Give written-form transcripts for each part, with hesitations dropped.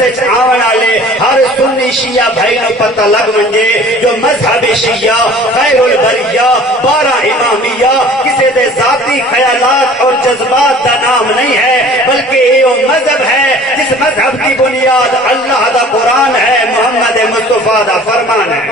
رسے آون والے ہر سنی شیعہ بھائی نو پتہ لگ ونجے جو مذہب شیعہ خیر البریہ 12 امامیہ کسی دے ذاتی خیالات اور جذبات دا نام نہیں ہے، بلکہ یہ مذہب ہے جس مذہب کی بنیاد اللہ دا قرآن ہے، محمد مصطفیٰ دا فرمان ہے۔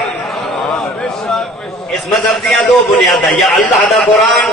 اس مذہب دیاں دو بنیاداں، یا اللہ دا قرآن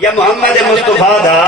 یا محمد مصطفیٰ دا۔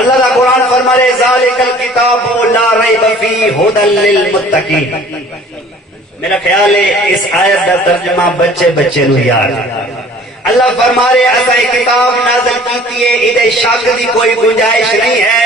اللہ دا قرآن فرما رہے ذالک الکتاب لا ریب فیہ ھدی للمتقین۔ میرا خیال ہے اس آیت دا ترجمہ بچے نو یاد۔ اللہ فرما رہے ایسا کتاب نازل کیتی ہے، ادھے شک دی کوئی گنجائش نہیں ہے،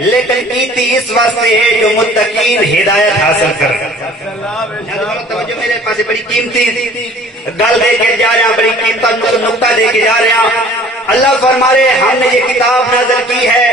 لیکن کیتی اس واسطے ہے جو متقین ہدایت حاصل کر۔ توجہ میرے پاس بڑی قیمتی گل دے کے جا رہے ہیں، بڑی قیمتی نقطہ دے کے جا رہے ہیں۔ اللہ فرما رہے ہم نے یہ کتاب نازل کی ہے،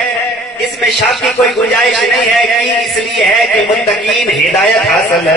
اس میں شک کی کوئی گنجائش نہیں ہے، کہ اس لیے ہے کہ متقین ہدایت حاصل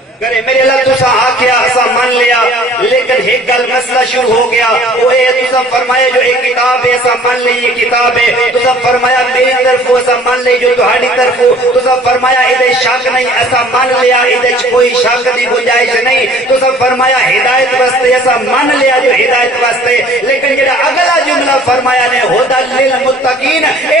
کرے۔ میرے اللہ تسا آکھیا اسا من لیا، لیکن ایک گل مسئلہ شروع ہو گیا، وہ ہے تسا فرمایا جو ایک کتاب ہے ایسا من لے یہ کتاب ہے، تسا فرمایا میری طرف ایسا من لے جو تہاڈی طرف، تسا فرمایا ادھے شک نہیں ایسا من لیا ادھے کوئی شک دی گنجائش نہیں، تسا فرمایا ہدایت واسطے ایسا من لیا جو ہدایت واسطے، لیکن جڑا اگلا جملہ فرمایا نے ھدی للمتقین، اے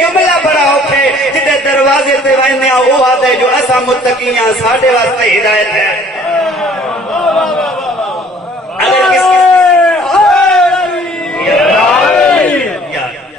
جملہ بڑا اوکھے جدے دروازے تے ویندے او آتے جو اسا متقین ساڈے واسطے ہدایت ہے۔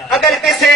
اگر کسی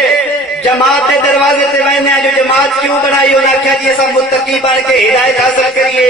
جماعت کے دروازے سے وینے جو جماعت کیوں بنائی انہوں نے کہا جی ایسا متقی بن کے ہدایت حاصل کریے،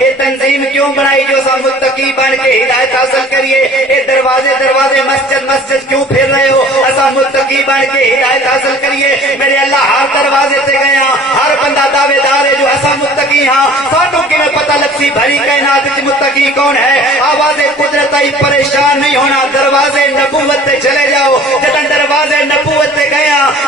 یہ تنظیم کیوں بنائی جو ایسا متقی بن کے ہدایت حاصل کریے، یہ دروازے مسجد کیوں پھر رہے ہو ایسا متقی بن کے ہدایت حاصل کریے۔ میرے اللہ ہر دروازے سے گیا ہر بندہ دعوے دار ہے جو ایسا متقی ہاں، سانو کیویں پتہ لگسی بھری کائنات وچ متقی کون ہے؟ آواز قدرت آئی پریشان نہیں ہونا، دروازے نبوت تے چلے جاؤ۔ جدن دروازے نبوت تے گیا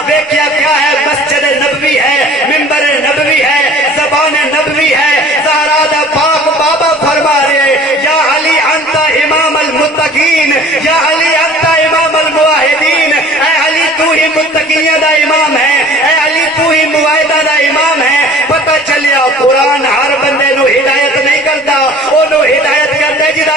دیکھیا کیا ہے؟ مسجد نبوی ہے، منبر نبوی ہے، زبان نبوی ہے، زہرا دا پاک بابا فرما رہے یا علی انت امام المتقین، یا علی انت امام الموحدین، اے علی تو ہی متقین دا امام ہے، اے علی تو ہی موحدہ دا امام ہے۔ پتہ چلیا قرآن ہر بندے نو ہدایت نہیں کرتا، انہوں ہدایت کرتا جدا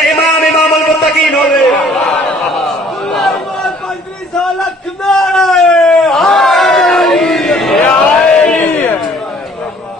امام المتقین ہوئے۔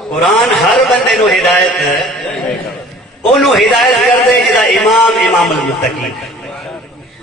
قرآن ہر بندے نو ہدایت ہے، انہوں ہدایت کرتے جدا امام المتقین۔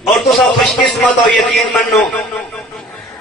اور تو سب خوش قسمت اور یقین منو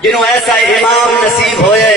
جنہوں ایسا امام نصیب ہوئے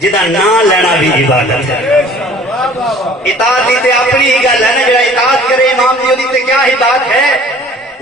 جدا نہ لینا بھی عبادت ہے۔ اطاعت تے اپنی ہی گل ہے نا، جڑا اطاعت کرے امام دی تے کیا ہی بات ہے،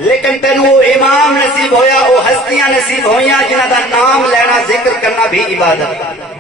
لیکن تینوں وہ امام نصیب ہویا، وہ ہستیاں نصیب ہویاں جنہاں دا نام لینا ذکر کرنا بھی عبادت ہے۔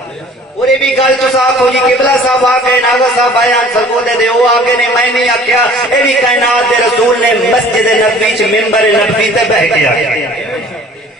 اور یہ بھی گل تو صاف ہو جی قبلہ صاحب آ گئے، ناظر صاحب بیان سرگودے دے وہ آ گئے نے، میں نہیں آکھیا، اے بھی کائنات دے رسول نے مسجد نبوی چ منبر نبوی تے بہ کے آکھیا۔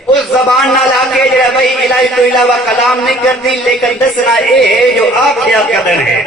اس زبان نال آکھے جڑا بھائی الہی تو علاوہ کلام نہیں کرتی، لیکن دسنا اے ہے جو آکھیا قدر ہے۔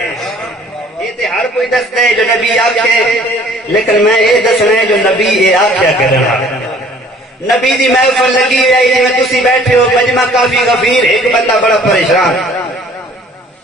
یہ تے ہر کوئی دستا ہے جو نبی آکھے، لیکن میں یہ دسنا ہے جو نبی یہ آکھیا قدر ہے۔ نبی دی محفل لگی ہوئی جی میں تسی بیٹھے ہو، مجمع کافی غفیر، ایک بندہ بڑا پریشان،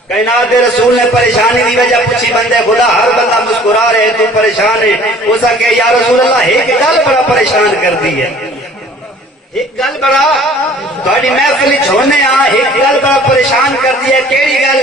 کائنات دے رسول نے پریشانی دی وجہ پوچھی بندے خدا، ہر بندہ مسکرا رہے تو پریشان ہے، اسا کہ یا رسول اللہ ایک گل بڑا پریشان کر دی ہے، ایک گل بڑا تھوڑی محفل چھوڑنے ایک گل بڑا پریشان کر دی ہے، کیڑی گل؟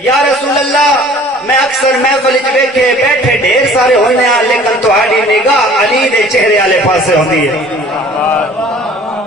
یا رسول اللہ میں اکثر محفل بیٹھے ڈھیر سارے ہونے لیکن تھوڑی نگاہ علی دے چہرے والے پاسے ہوندی ہے،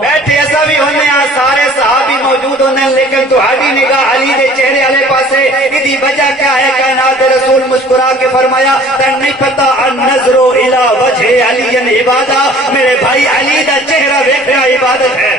بیٹھے ایسا بھی ہونے سارے صحابی موجود ہونے لیکن تہاڈی نگاہ علی دے چہرے والے پاسے، دی وجہ کیا ہے؟ کائنات رسول مسکرا کے فرمایا تن نہیں پتا النظر الی وجہ علی عبادت، میرے بھائی علی دا چہرہ ویکھنا عبادت ہے۔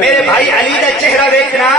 میرے بھائی علی دا چہرہ ویکھنا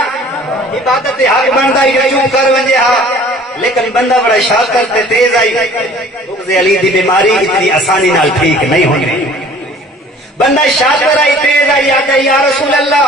عبادت حق بندا ہی چوپ کر ونجے لیکن بندہ بڑا شاطر تے تیز آئی، بغض علی دی بیماری اتنی آسانی نال ٹھیک نہیں ہونی، بندہ شاطر آئی تیز آئی آتا یا رسول اللہ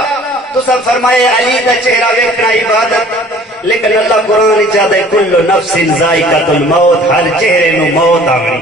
تو سب فرمائے علی دا چہرہ ویکھنا عبادت، لیکن اللہ قرآن چاہتا ہے کل نفس ذائقۃ الموت، ہر چہرے نو موت آوی،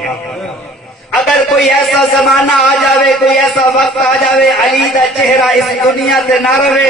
اگر کوئی کوئی ایسا زمانہ آ جاوے کوئی ایسا وقت آ جاوے علی دا چہرہ اس دنیا تے نہ رہے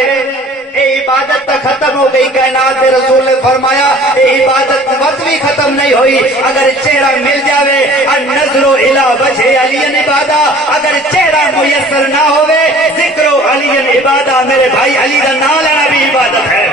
اے عبادت تا ختم ہو گئی کائنات دے رسول نے فرمایا اے عبادت وقت بھی ختم نہیں ہوئی اگر چہرہ مل جاوے النظر الی وجہ علی عبادہ اگر چہرہ میسر نہ ہوئے ذکر علی عبادہ میرے بھائی علی دا نام لینا بھی عبادت ہے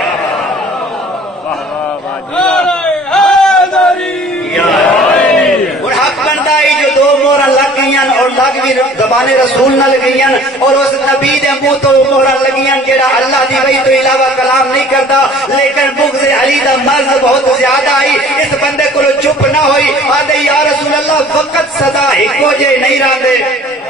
حق بنتا ہے جو دو مورا لگ گئیاں اور لگ بھی زبان رسول نہ لگئیاں اور اس نبی دے منہ تو مورا لگیاں جڑا اللہ دی وحی تو علاوہ کلام نہیں کرتا لیکن بغض علی دا مرض بہت زیادہ آئی اس بندے کو چپ نہ ہوئی آدھے یا رسول اللہ وقت صدا ایکو جے نہیں راندے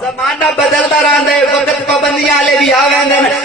زمانہ بدلتا رہتا ہے وقت پابندیاں والے بھی آویں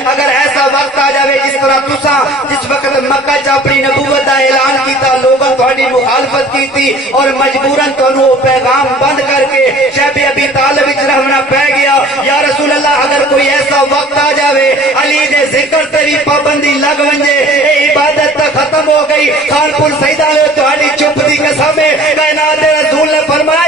اگر ایسا وقت آ جاوے جس طرح تساں جس وقت مکہ چ اپنی نبوت کا اعلان کیتا لوگوں تہاڈی مخالفت کیتی اور مجبوراً تانوں وہ پیغام بند کر کے شیخ ابی طالب وچ رہنا پہ گیا یا رسول اللہ اگر کوئی ایسا وقت آ جاوے علی دے ذکر تے بھی پابندی لگ ونجے اے عبادت تا ختم ہو گئی خانپور سیدہ لے تہاڈی چپ دی قسم ہے کائنات دے رسول نے فرمایا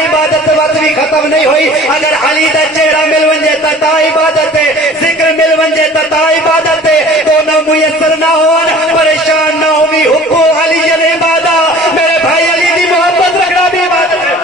عبادت وقت بھی ختم نہیں ہوئی اگر علی دا چہرہ مل ونجے تا عبادت ہے ذکر مل ونجے تا عبادت ہے دونوں میسر نہ ہون پریشان نہ ہوئی حکم علی جل عبادہ میرے بھائی علی دی محبت رکھنا بھی عبادت ہے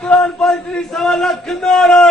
قرآن پاک کی سوالات کنارہ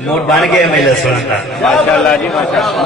موڈ بن گئے میلے سنتا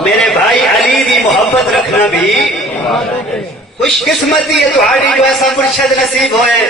میرے بھائی علی دی محبت رکھنا بھی خوش قسمتی ہے تہاڈی جو ایسا مرشد نصیب ہوئے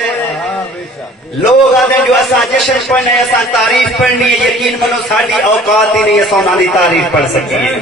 لوگ آدھے جو ایسا جشن پڑھنے ایسا تعریف پڑھنی ہے یقین منو ساڑی اوقات ہی نہیں ایسا انہوں نے تعریف پڑھ سکی ہے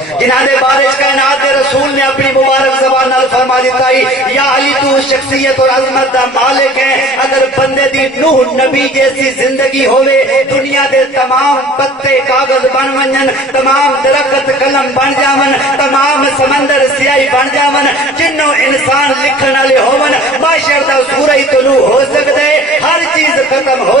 جنہاں دے بارش کائنات دے رسول نے اپنی مبارک زبان نال فرما دیتا ہے یا علی تو شخصیت اور عظمت دا مالک ہے اگر بندے دی نوح نبی جیسی زندگی ہوئے دنیا دے تمام پتے کاغذ بن ونجن تمام درخت قلم بن جاون تمام سمندر سیاہی بن جاون جنوں انسان لکھن والے ہون معاشر دا سورج طلوع ہو سکدے ہر چیز ختم ہو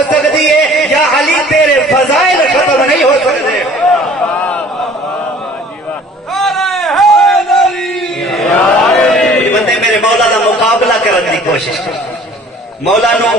سکتی ہے یا علی تیرے فضائل ختم نہیں ہو سکتے بندے میرے مولا دا مقابلہ کرنے کی کوشش کر مولا نو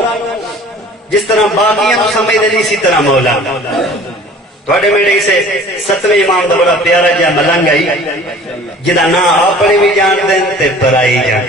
جس طرح باقیاں نو سمجھتے نہیں اسی طرح مولا تھوڑے میرے سے ستویں امام دا بڑا پیارا جہاں ملنگ آئی جدا نہ اپنے بھی جان دیں تے پرائی جان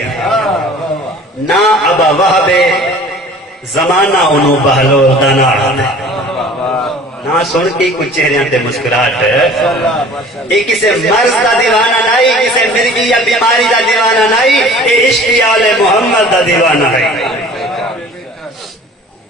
نہ ابا وہبے زمانہ انہوں بہلول دانا نہ سن کے کچھ چہریاں تے مسکراہٹ ایک کسے مرض دا دیوانہ نہیں کسے مرگی یا بیماری دا دیوانہ نہیں اے عشق آل محمد دا دیوانہ ہے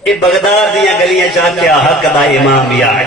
اے بغداد دیاں گلیاں چاہ کیا حق دا امام یا ہے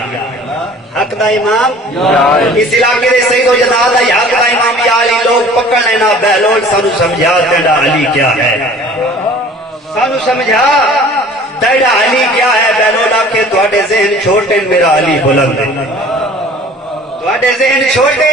حق دا امام اس علاقے دے سید و جداد ہے حق دا امام یا علی لوگ پکڑ لینا بہلول سانو سمجھا تیڑا علی کیا ہے سانو سمجھا تیڑا علی کیا ہے بہلولا کہ تواڈے ذہن چھوٹے میرا علی بلند ہے تواڈے ذہن چھوٹے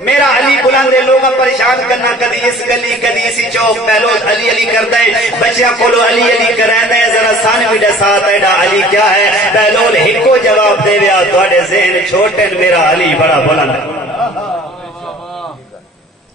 میرا علی بلند ہے لوگا پریشان کرنا کدی اس گلی کدی اسی چوک بہلول علی علی کرتا ہے بچیاں کولو علی علی کرائندہ ہے ذرا سانوی دے ساتھ ایڈا علی کیا ہے بہلول ہکو جواب دے ویا تواڈے ذہن چھوٹے میرا علی بڑا بلند ہے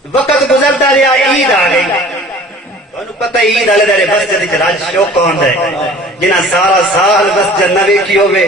وقت گزرتا رہا عید آ گئی انہوں پتہ عید آلے دارے مسجد اچھ راج شوق کون ہے جنہاں سارا سال مسجد نہ ویکھی ہوئے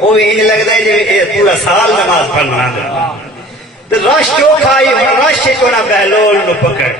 وہ بھی انہیں لگ دے جو پورا سال نماز پڑھنا ہے رش چوک آئی رش چونا بہلول نو پکڑ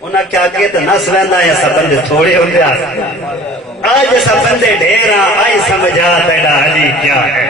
انہاں کیا کہتا نس ویندہ یا سب بندے تھوڑے ہوں گے آج سب بندے ڈھیرا آئی سمجھا تیڑا علی کیا ہے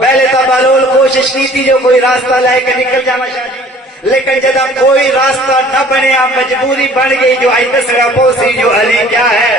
پہلے تو بہلول کوشش کی تھی جو کوئی راستہ لائے کہ نکل جا مشاہدی لیکن جدا کوئی راستہ نہ بنے آپ مجبوری بن گئی جو آئی تسرا پوسی جو علی کیا ہے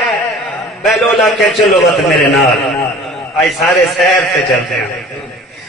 بہلولا کہ چلو وقت میرے نال آئی سارے سیر سے چلتے ہیں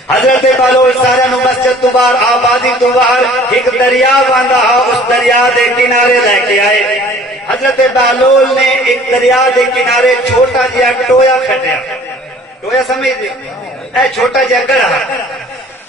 حضرت بہلول سارا نو مسجد تو باہر آبادی تو باہر ایک دریا باندھا اس دریا دے کنارے لے کے آئے حضرت بہلول نے ایک دریا دے کنارے چھوٹا جیا ٹویا کھٹیا ٹویا سمجھ دے اے چھوٹا جیا گڑھا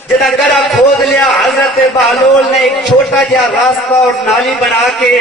جدا گڑھا کھود لیا حضرت بہلول نے ایک چھوٹا جہا راستہ اور نالی بنا کے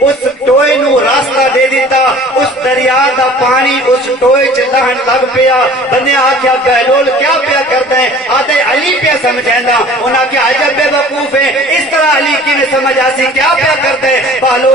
اس ٹوئے نو راستہ دے دیتا اس دریا دا پانی اس ٹوئے چ لہن لگ پیا بندے آکھیا بہلول کیا پیا کرتے ہیں آدھے علی پیا سمجھینا انہاں کیا عجب بے وقوف ہے اس طرح علی کی نے سمجھ آسی کیا پیا کرتے ہیں بہلول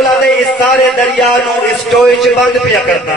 سارے دریا نو اس ٹوئے چ بند پیا کرتا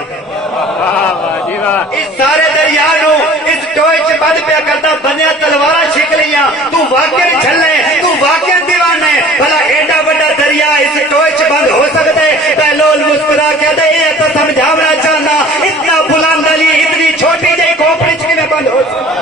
اس سارے دریا نو اس ٹوئے چ بند پیا کرتا بنیا تلوار چھک لیاں تو واقعی چھلے تو واقعی دیوانے بھلا ایڈا بڑا دریا اس ٹوئے چ بند ہو سکتے بہلول مسکرا کے دے یہ تو سمجھاونا چاہنا اتنا بلند علی اتنی چھوٹی جی کھوپڑی چ میں بند ہو سکتا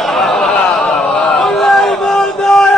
اللہ ایماندار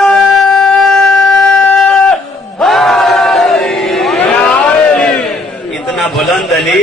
اتنا بلند علی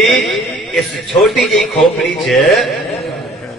اس چھوٹی جی کھوپڑی چ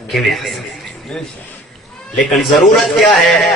کیویں آ سکتے لیکن ضرورت کیا ہے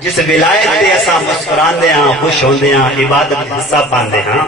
جس ولایت تے اساں مسکراندے ہاں خوش ہوندے ہاں عبادت حصہ پاندے ہاں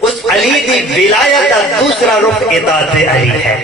اس علی دی ولایت کا دوسرا رخ اطاعت علی ہے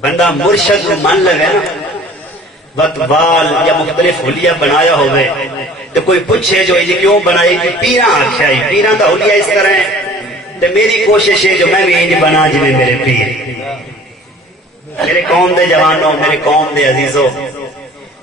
بندہ مرشد کو من لگے نا وقت بال یا مختلف حلیہ بنایا ہوئے تو کوئی پوچھے جو یہ کیوں بنائی کہ پیراں آکھیا ہی پیراں دا حلیہ اس طرح ہے تو میری کوشش ہے جو میں بھی انج بنا جو میرے پیر میرے قوم دے جوانوں میرے قوم دے عزیزوں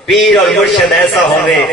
پیر اور مرشد ایسا ہوئے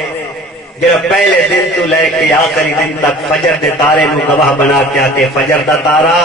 جب پہلے دن تو لے کے آخری دن تک فجر دے تارے نو گواہ بنا کے آتے فجر دا تارا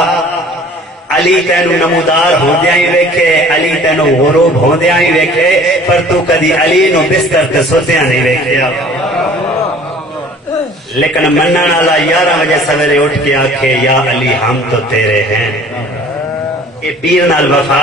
علی تینو نمودار ہوندیاں ہی ویکھے علی تینو غروب ہوندیاں ہی ویکھے پر تو کدی علی نو بستر تے سوتیاں نہیں ویکھیا لیکن منن والا 11 بجے سویرے اٹھ کے آکھے یا علی ہم تو تیرے ہیں یہ پیر نال وفا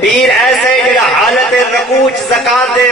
پیر ایسے جڑا حالت رکوع زکات دے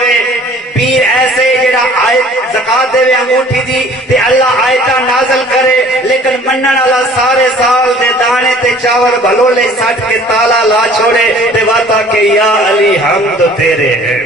پیر ایسے جڑا آیت زکات دے انگوٹھی دی تے اللہ آیتاں نازل کرے لیکن منن والا سارے سال دے دانے تے چاول بھلولے سٹ کے تالا لا چھوڑے تے واتا کہ یا علی ہم تو تیرے ہیں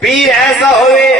پیر ایسا ہوئے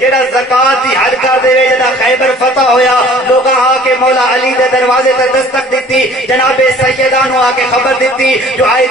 جڑا زکات دی حد کر دے جدا خیبر فتح ہویا لوگاں آ کے مولا علی دے دروازے تے دستک دیتی جناب سیداں نو آ کے خبر دیتی جو آئے